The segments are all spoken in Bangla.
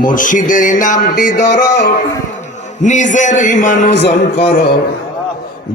মুর্শিদের নামটি ধরো, নিজের ইমান ওজন করো,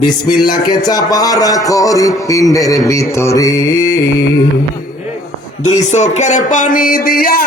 বিসমিল্লাহকে চাপা রাখো হৃৎপিণ্ডের ভিতরে। দুই চোখের পানি দিয়া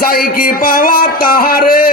যাই কি পাওয়া তাহারে,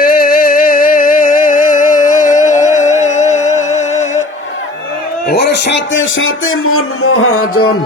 ওর সাথে সাথে মন মহাজন,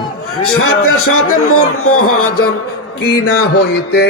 সাথে সাথে মন মহাজন, কি না হইতে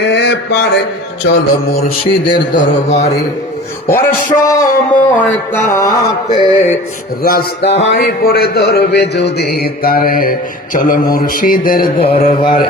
পারে, চলো মুর্শিদের দরবারে। ওর সময় তাকে রাস্তায় পড়ে ধরবে যদি তারে, চলো মুর্শিদের দরবারে।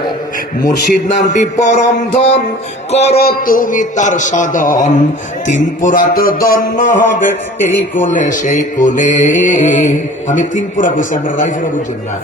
মুর্শিদ নামটি পরম ধন, করো তুমি তার সাধন, তিন পুরা তো ধন্য হবে এই কোলে সেই কোলে। আমি তিন পুরা কইছি, আপনারা রাইফেরা বুঝছেন না,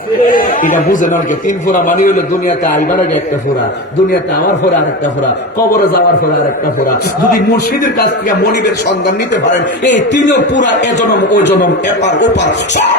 এটা বুঝেন আর কি। তিন ফুরা মানে হলো দুনিয়াতে আইবার আগে একটা ফোরা, দুনিয়াতে আমার ফোরা আরেকটা ফোরা, কবরে যাওয়ার ফোরা আরেকটা ফোরা। যদি মুর্শিদের কাছ থেকে মনিবের সন্ধান নিতে পারেন, এই তিনও পুরা এ জনম ও জনম এপার ওপার সব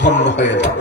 ধন্য হয়ে যাবে।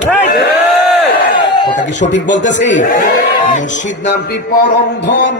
কথা কি সঠিক বলতেছি? মুর্শিদ নামটি পরম ধন,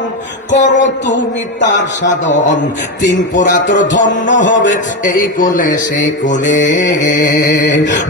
করো তুমি তার সাধন, তিন পুরা তোর ধন্য হবে এই কোলে সেই কোলে।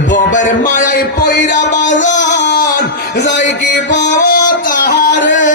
ববের মায়াই পয়রা বাজান যাই কি পাওয়া তাহারে,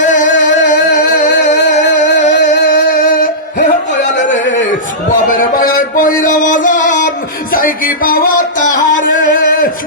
ববের মায়াই পয়রা বাজান যাই কি পাওয়া তাহারে।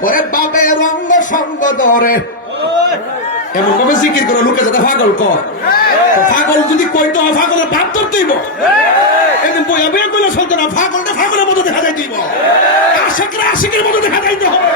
ওরে বাবের অঙ্গ সঙ্গ ধরে এমন ভাবে জিকির করে লোকে যাতে পাগল কর, পাগল যদি কইতে হয় পাগলের ভাব ধরতেইব। এদিন বইয়া বিয়ে করলে চলতে না, পাগলটা পাগলের মতো দেখা যাইতেইব, আশিকরা আশিকের মতো দেখা যাইতে হবে,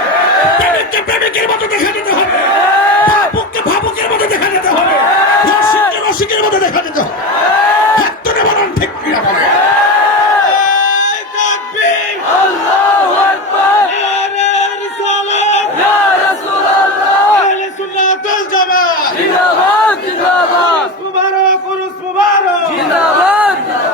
প্রেমিককে প্রেমিকের মতো দেখা দিতে হবে, ভাবুককে ভাবুকের মতো দেখা দিতে হবে, রসিককে রসিকের মতো দেখা দিতে হবে। হাত ধরে বলুন ঠিক কিনা বলেন?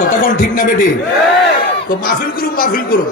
কতক্ষণ ঠিক না বেটি? মাহফিল করুন, মাহফিল করুন,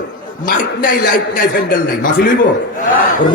মাইক নাই, লাইট নাই, প্যান্ডেল নাই, মাহফিল হইব?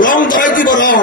রং ধরাই দিব, রং।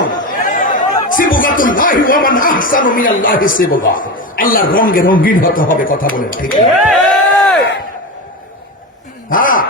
আল্লাহর রঙে রঙিন হতে হবে, কথা বলেন ঠিক? হ্যাঁ,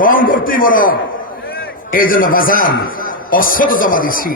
রং করতেই বড়। এই জন্য বাজান অস্ত্র তো জমা দিছি,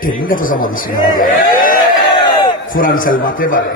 টেলিংটা তো জমা দিছি, ফুরান চাল মাতে পারে,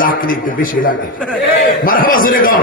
লাকড়ি একটু বেশি লাগে। মারহাবা জোরে গম।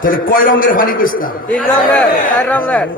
তাহলে কয় রঙের পানি কইছিলাম? তিন রঙের, চার রঙের।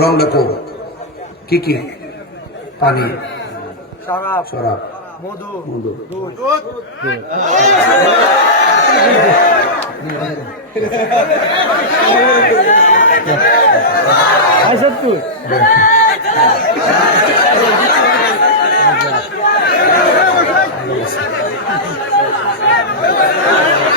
রং দেখো কি কি? পানি, শরাব, মধু, দুধ।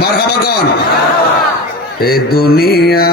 মারহাবা গান। এ দুনিয়া